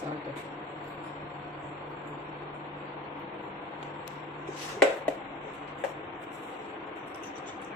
Salt,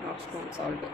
half spoon salt,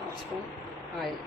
half spoon oil,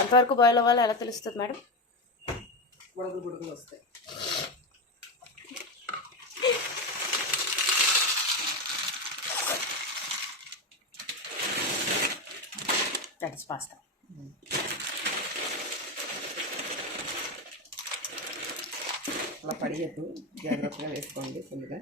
ఎంతవరకు boil అవ్వాలో ఎలా తెలుస్తుంది మేడం? బుడగలు బుడగలు వస్తాయి. That's pasta. అలా పడిగేట్టు జాగ్రత్తగా వేసుకోండి. ఫుల్గా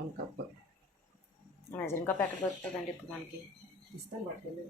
1 కప్. మెజరింగ్ కప్ ఎక్కడ దొరుకుతుందండి ఇప్పుడు మనకి? ఇస్తాను పట్టుకెళ్ళి.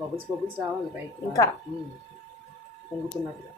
బబుల్స్ బబుల్స్ రావాలి పైకి, ఇంకా పొంగుతున్నట్టుగా.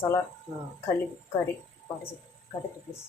సల కర్రీ కర్రీ ప్లీజ్.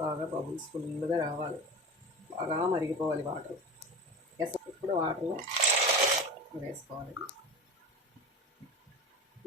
బాగా బబుల్స్ ఫుల్గా రావాలి, బాగా మరిగిపోవాలి వాటర్. ఇప్పుడు వాటర్లో వేసుకోవాలి.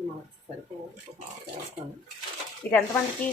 మనకు సరిపోయి వేస్తాను. ఇది ఎంతమందికి?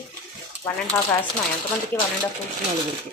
1.5 వేస్తున్నాం. ఎంతమందికి? 1.5. నలుగురికి.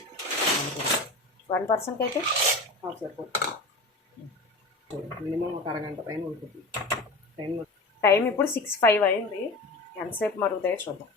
1 పర్సన్కి అయితే సరిపోతుంది. మినిమం ఒక అరగంట పైన ఉంటుంది టైం. ఇప్పుడు 6:05 అయింది. ఎంతసేపు మరుగుతాయో చూద్దాం.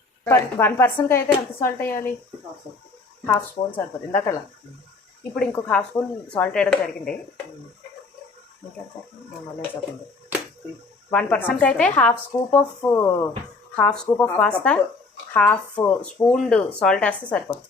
1 పర్సన్కి అయితే ఎంత సాల్ట్ వేయాలి? హాఫ్ స్పూన్ సరిపోతుంది ఇందాకలా. ఇప్పుడు ఇంకొక హాఫ్ స్పూన్ సాల్ట్ వేయడం జరిగింది. మళ్ళీ చెప్పింది 1 పర్సన్కి అయితే half scoop of pasta, half spoon salt వేస్తే సరిపోతుంది.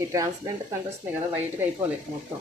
ఈ ట్రాన్స్పరెంట్ కనిపిస్తుంది కదా, వైట్గా అయిపోలేదు మొత్తం.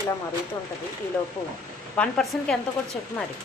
ఇలా మరుగుతూ ఉంటుంది. ఈలోపు 1 పర్సన్కి ఎంత కూడా చెప్పు మరి.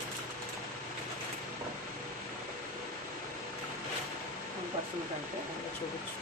1 పర్సెంట్ అంటే చూడొచ్చు.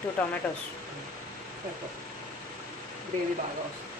2 టొమాటోస్ సరిపోతుంది. గ్రేవీ బాగా వస్తుంది.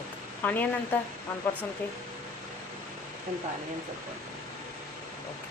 ఓకే. ఆనియన్ ఎంత 1 పర్సన్కి? ఎంత ఆనియన్ సరిపోతుంది. ఓకే.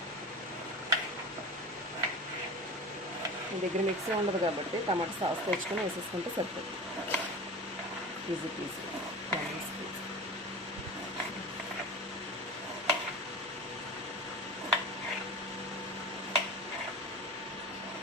మీ దగ్గర మిక్సీ ఉండదు కాబట్టి టమాటా సాస్ తెచ్చుకొని వేసేసుకుంటే సరిపోతుంది. Easy PG.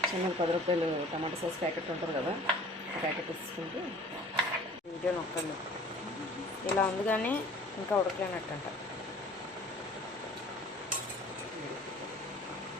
చిన్న 10 రూపాయలు టమాటా సాస్ ప్యాకెట్ ఉంటుంది కదా, ఆ ప్యాకెట్ వేసుకుంటే. వీడియో నొక్కలు ఇలా ఉంది కానీ ఇంకా ఉడకలేనట్టంట.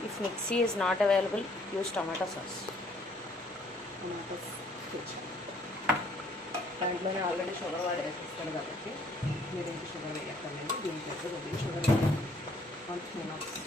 If mixie is not available use tomato sauce. దాంట్లోనే ఆల్రెడీ షుగర్ వాడి వేసేస్తాడు కాబట్టి మీరు ఇంటి షుగర్ వేయక్కర్లేదు. దీంట్లో కొద్దిగా షుగర్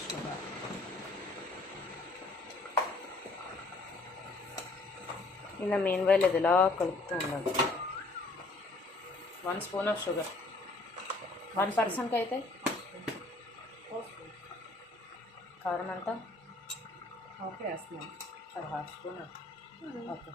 షుగర్ ఇలా మెయిన్ వైల్ ఇది ఇలా కలుపుతూ ఉండాలి. 1 స్పూన్ ఆఫ్ షుగర్ 1 పర్సన్కి అయితే. కారం ఎంత? ఓకే వేస్తున్నాం. Half spoon. ఓకే.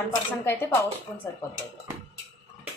1 పర్సన్కి అయితే 1/2 స్పూన్ సరిపోతుంది.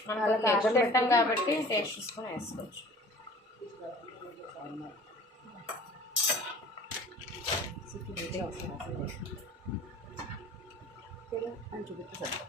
మనం అలా కారం తింటాం కాబట్టి టేస్ట్ చూసుకొని వేసుకోవచ్చు. అని చూపిస్తే సరిపోతుంది.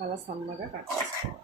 చాలా సన్నగా కట్ చేసుకోవాలి.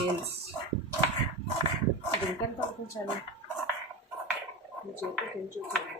బీన్స్ ఇది ఇంకా పంపించాలి. మీ చేతితో తిని చూసాను.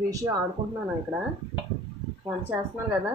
రిషి ఆడుకుంటున్నాను ఇక్కడ, వంట చేస్తున్నాను కదా,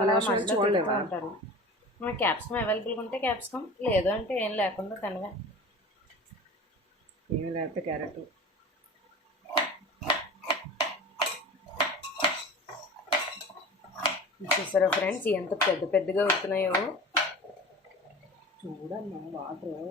అలా చూడలేము చూడలేవా? ఉంటారు. క్యాప్సికమ్ అవైలబుల్గా ఉంటే క్యాప్సికమ్, లేదు అంటే ఏం లేకుండా తినగా. ఏమి లేకపోతే క్యారెట్. చూసారా ఫ్రెండ్స్ ఎంత పెద్ద పెద్దగా అవుతున్నాయో. చూడమ్మా వాటర్.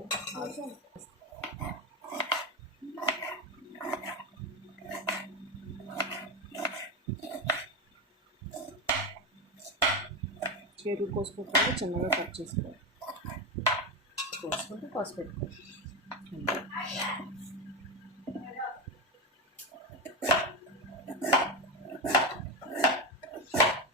చేతులు కోసుకుంటే చిన్నగా కట్ చేసుకోవాలి. కోసుకుంటే కోసి పెట్టుకో.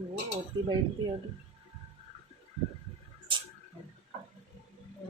నువ్వు ఒత్తి బయటకు తీయదు,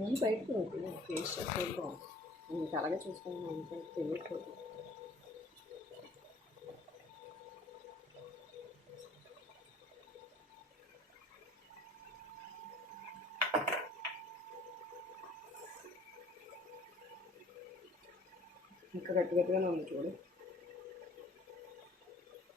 ఈ బయటకు అవుతుంది టేస్ట్ చేస్తాం. ఇంకా అలాగే చూసుకున్నాను అంటే తెలియట్లేదు. ఇంకా గట్టి గట్టిగానే ఉంది చూడు.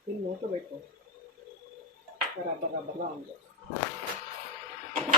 దీన్ని నోట్లో పెట్టు, రబ్బర్ రబ్బర్గా ఉంది,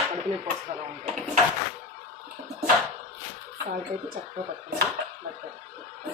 కడుపు నొప్పి వస్తుందా ఉంటుంది. సాల్ట్ అయితే చక్కగా పట్టుకుంది, బట్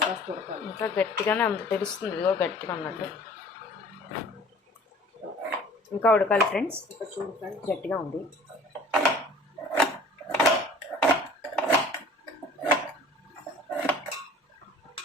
కాస్త ఉడకాలి. ఇంకా గట్టిగానే అంత తెలుస్తుంది, ఇదిగో గట్టిగా ఉన్నట్టు. ఇంకా ఉడకాలి ఫ్రెండ్స్. ఇక్కడ చూడు ఫ్రెండ్స్, గట్టిగా ఉంది.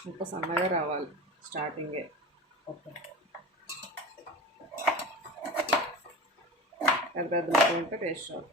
ఇంకా సన్నగా రావాలి స్టార్టింగే. ఓకే, పెద్ద పెద్ద ముక్కలు ఉంటే టేస్ట్ రాదు.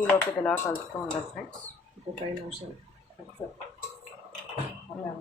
ఈ లోపు ఇలా కలుపుతూ ఉండాలి ఫ్రెండ్స్. ఒక 5 నిమిషాలు ఒకసారి.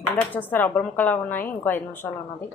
ఇందాక చూస్తే రబ్బర్ ముక్కలా ఉన్నాయి, ఇంకో 5 నిమిషాలు ఉన్నది.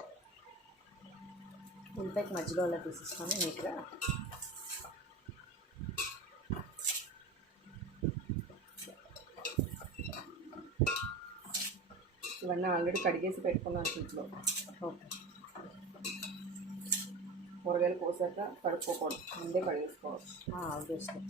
ఇంతకి మధ్యలో అలా తీసేస్తాను నీట్గా. ఇవన్నీ ఆల్రెడీ కడిగేసి పెట్టుకున్నాను ఫ్రిడ్జ్లో. ఓకే, కూరగాయలు కోసాక కడుక్కోకూడదు, ముందే కడిగేసుకోవాలి. ఆబ్వియస్లీ.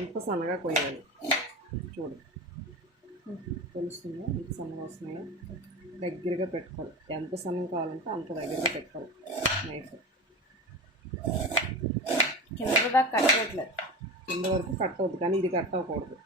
ఇంత సన్నగా కొయ్యాలి చూడు, తెలుస్తుందా? ఇంత సన్నగా వస్తున్నాయో దగ్గరగా పెట్టుకోవాలి. ఎంత సన్నం కావాలంటే అంత దగ్గరగా పెట్టుకోవాలి నైఫ్. కింద దాకా కట్టట్లేదు, కింద వరకు కట్ అవుతుంది, కానీ ఇది కట్ అవ్వకూడదు.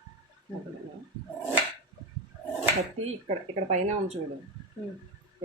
కత్తి ఇక్కడ ఇక్కడ పైన ఉంది చూడు,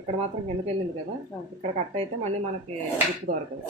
ఇక్కడ మాత్రం కిందకి వెళ్ళింది కదా, ఇక్కడ కట్ అయితే మళ్ళీ మనకి గ్రిప్ దొరకదు.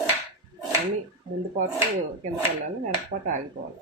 అన్నీ ముందు పాటు కిందకి వెళ్ళాలి, వెనక పాటు ఆగిపోవాలి.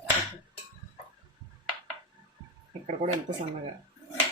ఇక్కడ కూడా ఎంత సన్నగా,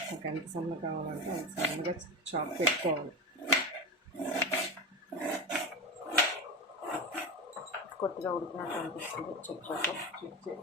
నాకు ఎంత సన్నగా కావాలంటే అంత సన్నగా చాప్ పెట్టుకోవాలి. కొద్దిగా ఉడికినట్టు అనిపిస్తుంది. చెక్ చేసి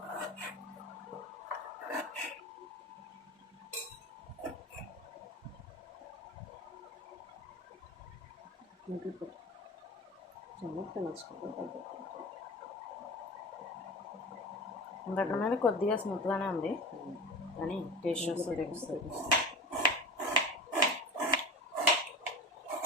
చాలా నచ్చుకుంటాను. ఇందాక మీద కొద్దిగా స్మూత్గానే ఉంది, కానీ టేస్ట్ వస్తుంది.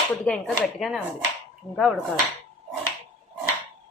కొద్దిగా ఇంకా గట్టిగానే ఉంది, ఇంకా ఉడకాలి.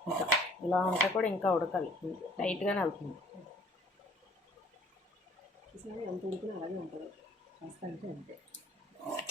ఇంకా ఇలా ఉంటే కూడా ఇంకా ఉడకాలి, టైట్గానే వెళ్తుంది. ఎంత ఉడికినా అలాగే ఉంటుంది, కాస్త అంటే అంతే.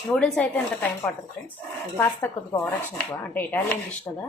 నూడిల్స్ అయితే ఎంత టైం పడుతుంది ఫ్రెండ్స్. కాస్త కొద్దిగా ఓవరాక్షన్ ఎక్కువ, అంటే ఇటాలియన్ డిష్ కదా,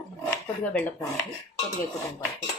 కొద్దిగా బిల్డప్ దానికి కొద్దిగా ఎక్కువ టైం పడుతుంది.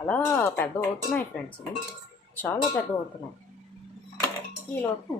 అలా పెద్ద అవుతున్నాయి ఫ్రెండ్స్, ఇవి చాలా పెద్ద అవుతున్నాయి. ఈలోపు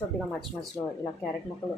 కొద్దిగా మధ్య మధ్యలో ఇలా క్యారెట్ ముక్కలు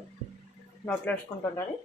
నోట్లో వేసుకుంటుండాలి.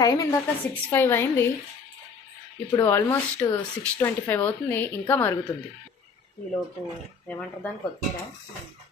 టైం ఇందాక 6:05 అయింది, ఇప్పుడు ఆల్మోస్ట్ 6:25 అవుతుంది, ఇంకా మరుగుతుంది. ఈలోపు ఏమంటారు దాన్ని,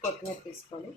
కొత్తిమీర తీసుకొని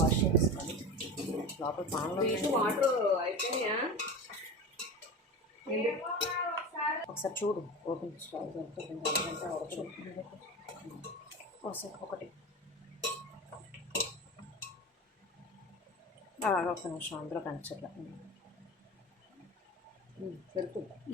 వాష్ చేసుకోవాలి. లోపల పాన్లో వాటర్ అయిపోయినాయా? ఒకసారి చూడు, ఓపెన్ ఒకటి ఒక నిమిషం అందులో కనిపించట్లా.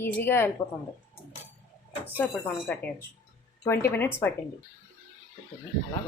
ఈజీగా వెళ్ళిపోతుంది. సో ఇప్పుడు మనం కట్టేయచ్చు. 20 minutes పట్టింది. అలా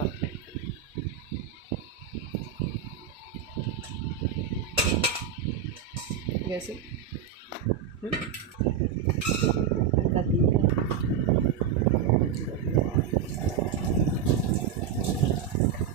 వేసి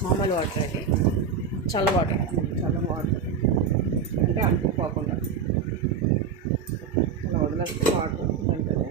మామూలు వాటర్ అది, చల్ల వాటర్ అంటే అంటుకోకుండా అలా వదిలేస్తే వాటర్ వెంటనే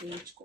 వేయించుకో.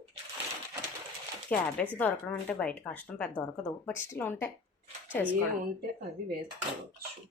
క్యాబేజ్ దొరకడం అంటే బయట కష్టం, పెద్ద దొరకదు, బట్ స్టిల్ ఉంటే చేసుకోవడం. ఉంటే అది వేసుకోవచ్చు,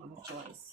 మన చాయిస్.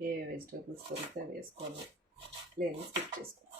ఏ వెజిటేబుల్స్ దొరికితే వేసుకోవాలి, లేదు స్కిప్ చేసుకోవాలి.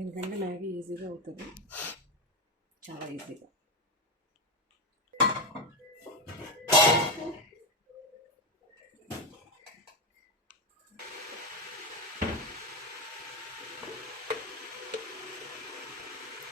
ఎందుకంటే మ్యాగీ ఈజీగా అవుతుంది, చాలా ఈజీగా.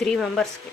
త్రీ మెంబర్స్కి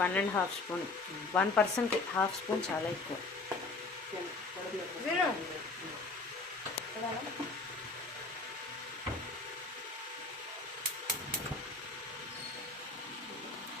1.5 స్పూన్, 1 personకి 1/2 స్పూన్ చాలా ఎక్కువ.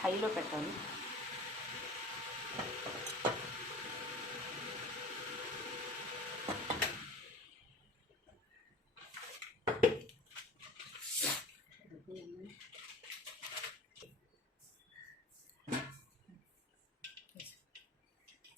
హైలో పెట్టాలి.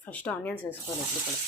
ఫస్ట్ ఆనియన్స్ వేసుకోవాలి ఇప్పుడు కూడా.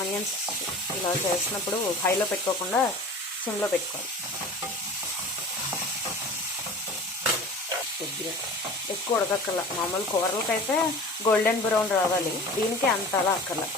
ఆనియన్స్ ఇలా చేసినప్పుడు హైలో పెట్టుకోకుండా సిమ్లో పెట్టుకోవాలి. ఎక్కువ ఉడకక్కర్లా, మామూలు కూరలకైతే గోల్డెన్ బ్రౌన్ రావాలి, దీనికి అంత అలా అక్కర్లా.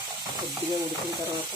కొద్దిగా ఉడికిన తర్వాత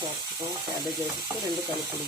క్యాప్సికం, క్యాబేజ్ వేసి 2 కలుపులు.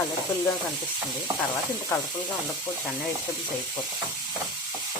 కలర్ఫుల్గా కనిపిస్తుంది. తర్వాత ఇంత కలర్ఫుల్గా ఉండకపోవచ్చు, అన్ని వెజిటబుల్స్ అయిపోతాయి.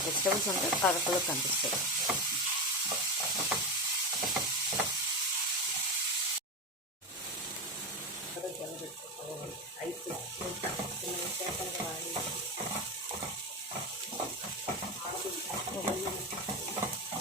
వెజిటబుల్స్ ఉంటే కలర్ఫుల్గా కనిపిస్తుంది.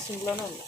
సిమ్లోనే ఉంది.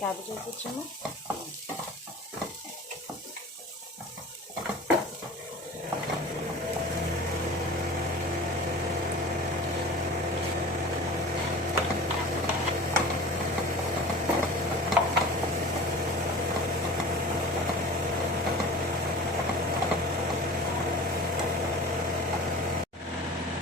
క్యాబేజ్ వేసి వచ్చాము.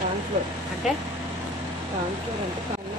కార్న్ఫ్లోర్ అంటే కార్న్ఫ్లోర్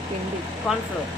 పిండి. కార్న్ఫ్లోర్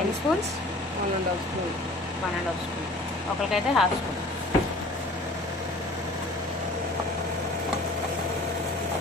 ఎన్ని స్పూన్స్? 1.5 స్పూన్. 1.5 స్పూన్. ఒకరికైతే 1/2 స్పూన్.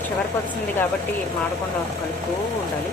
చివరికి వచ్చింది కాబట్టి మాడకుండా కలుపుతూ ఉండాలి.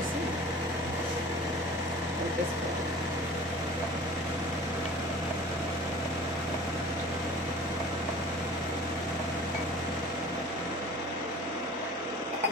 చేసి పెట్టేసుకోవాలి.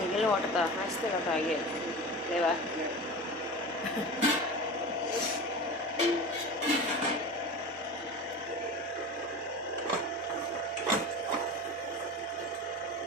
మిగిలిన వాటర్ కాస్తే ఇలా తాగే లేవా?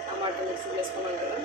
టమాటా మిక్సీ చేసుకున్నాం కదా,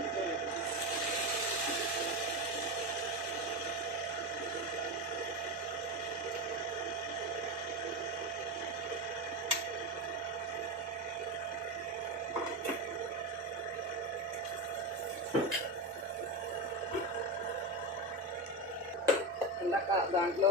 ఇందాక దాంట్లో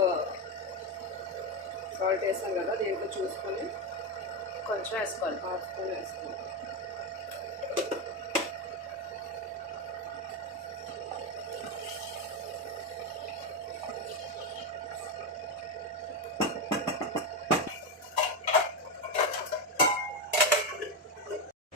సాల్ట్ వేసాం కదా, దీంట్లో చూసుకొని కొంచెం వేసుకోవాలి. హాఫ్ స్పూన్ వేసుకోండి.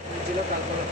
ఫ్రిడ్జ్లో కలపాలి.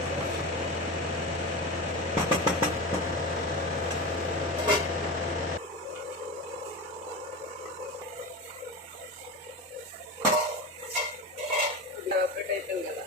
ఎవాపరేట్ అయిపోయింది కదా,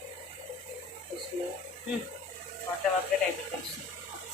వాటర్ ఎవాపరేట్ అయిపోతుంది.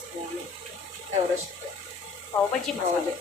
స్పూన్ ఎవరెస్ట్ పావు బజ్జీ మసాలా.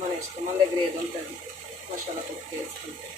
మన ఇష్టం, మన దగ్గర ఏది ఉంటుంది మసాలా కుక్ చేసుకుంటే.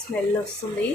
స్మెల్ వస్తుంది.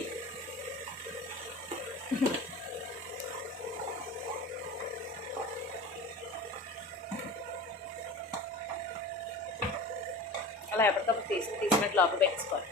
అలా ఎప్పటికప్పుడు తీసినట్టు లోపల పెట్టుకోవాలి.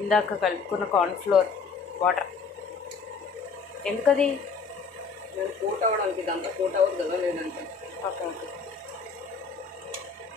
ఇందాక కలుపుకున్న కార్న్ఫ్లోర్ వాటర్ ఎందుకది? నేను కోట్ అవ్వడానికి, ఇదంతా కోట్ అవ్వదు కదా, లేదంటే. Okay okay.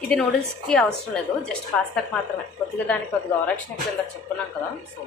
ఇది నూడిల్స్కి అవసరం లేదు, జస్ట్ పాస్తాకి మాత్రమే. కొద్దిగా దానికి కొద్దిగా ఆరక్షణ ఎక్కువ చెప్పుకున్నాం కదా, సో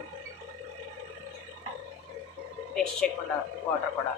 వేస్ట్ చేయకుండా వాటర్ కూడా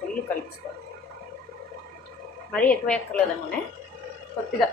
ఫుల్ కలుపుకోవాలి. మరీ ఎక్కువ ఎక్కర్లేదేమోనే, కొద్దిగా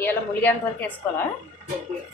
ఇవాళ ములిగేంత వరకు వేసుకోవాలా? కొద్దిగా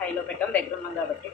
హైలో పెట్టాం, దగ్గర ఉన్నాం కాబట్టి.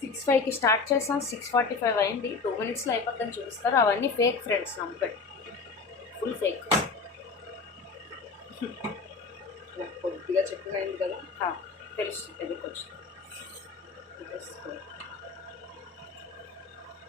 సిక్స్ 5కి స్టార్ట్ చేస్తాం, 6:45 అయింది. 2 minutesలో అయిపోద్దని చూపిస్తారు. అవన్నీ ఫేక్ ఫ్రెండ్స్, నమ్మకండి, ఫుల్ ఫేక్. కొద్దిగా చిక్కగా అయింది కదా, తెలుస్తుంది ఎదుర్కొచ్చు.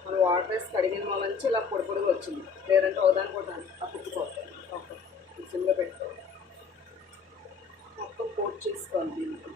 మనం వాటర్ వేసి కడిగిన వాళ్ళ నుంచి ఇలా పొడి పొడిగా వచ్చింది, లేదంటే అవదానికి కూడా పుట్టుకోవాలి. ఓకే, సిమ్లో పెట్టుకోవాలి. మొత్తం కోట్ చేసుకోవాలి దీనికి.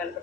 కలిపి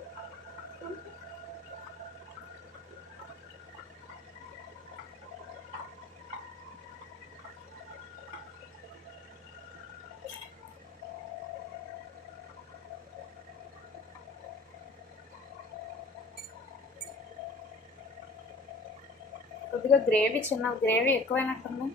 కొద్దిగా గ్రేవీ, చిన్న గ్రేవీ ఎక్కువైనట్టుంది.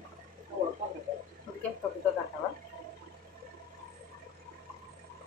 ఉడికే తగ్గుతుంది అంటావా?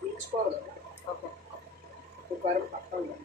తీర్చుకోవాలి. ఓకే కుక్కర్ పక్కన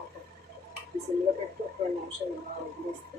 ఓకే. ఈ సిమ్లో పెట్టి ఒక 2 నిమిషాలు వదిలేస్తే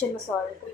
చిన్న సాల్ట్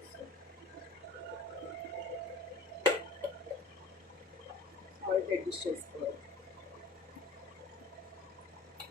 ఆయిల్ అడ్జస్ట్ చేసుకోవాలి.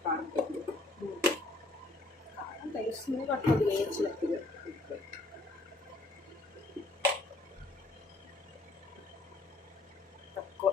కారం తెలుస్తుంది, బట్ అది వేయించినట్టుగా. తక్కువ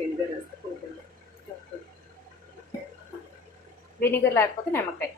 వెనిగర్ వేస్తే కొంచెం వెనిగర్ లేకపోతే నిమ్మకాయ.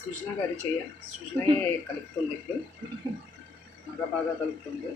సృజన గారి చెయ్య సృజన కలుపుతుంది ఇప్పుడు బాగా కలుపుతుంది.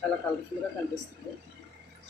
చాలా కలర్ఫుల్గా కనిపిస్తుంది.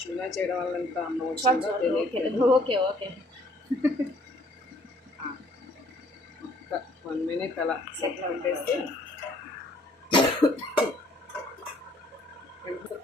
సృజన చేయడం వల్ల ఎంత అన్నం వచ్చిందో తెలియదు. ఓకే ఓకే 1 minute అలా సెట్ పెట్టేసి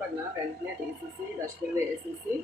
పడిన వెంటనే తీసేసి డస్ట్బిన్లో వేసేసి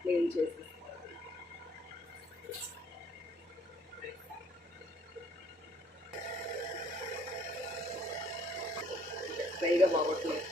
క్లీన్ చేసేసి డ్రైగా బాగోట్లేదు.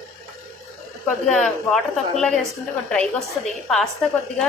కొద్దిగా వాటర్ తక్కువలో వేసుకుంటే కొద్దిగా డ్రైగా వస్తుంది. పాస్తా కొద్దిగా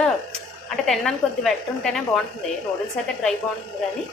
అంటే తినడానికి కొద్దిగా వెట్ ఉంటేనే బాగుంటుంది. నూడిల్స్ అయితే డ్రై బాగుంటుంది కానీ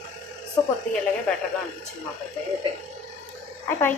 సో కొద్దిగా ఇలాగే బెటర్గా అనిపించింది మాకైతే. Okay bye.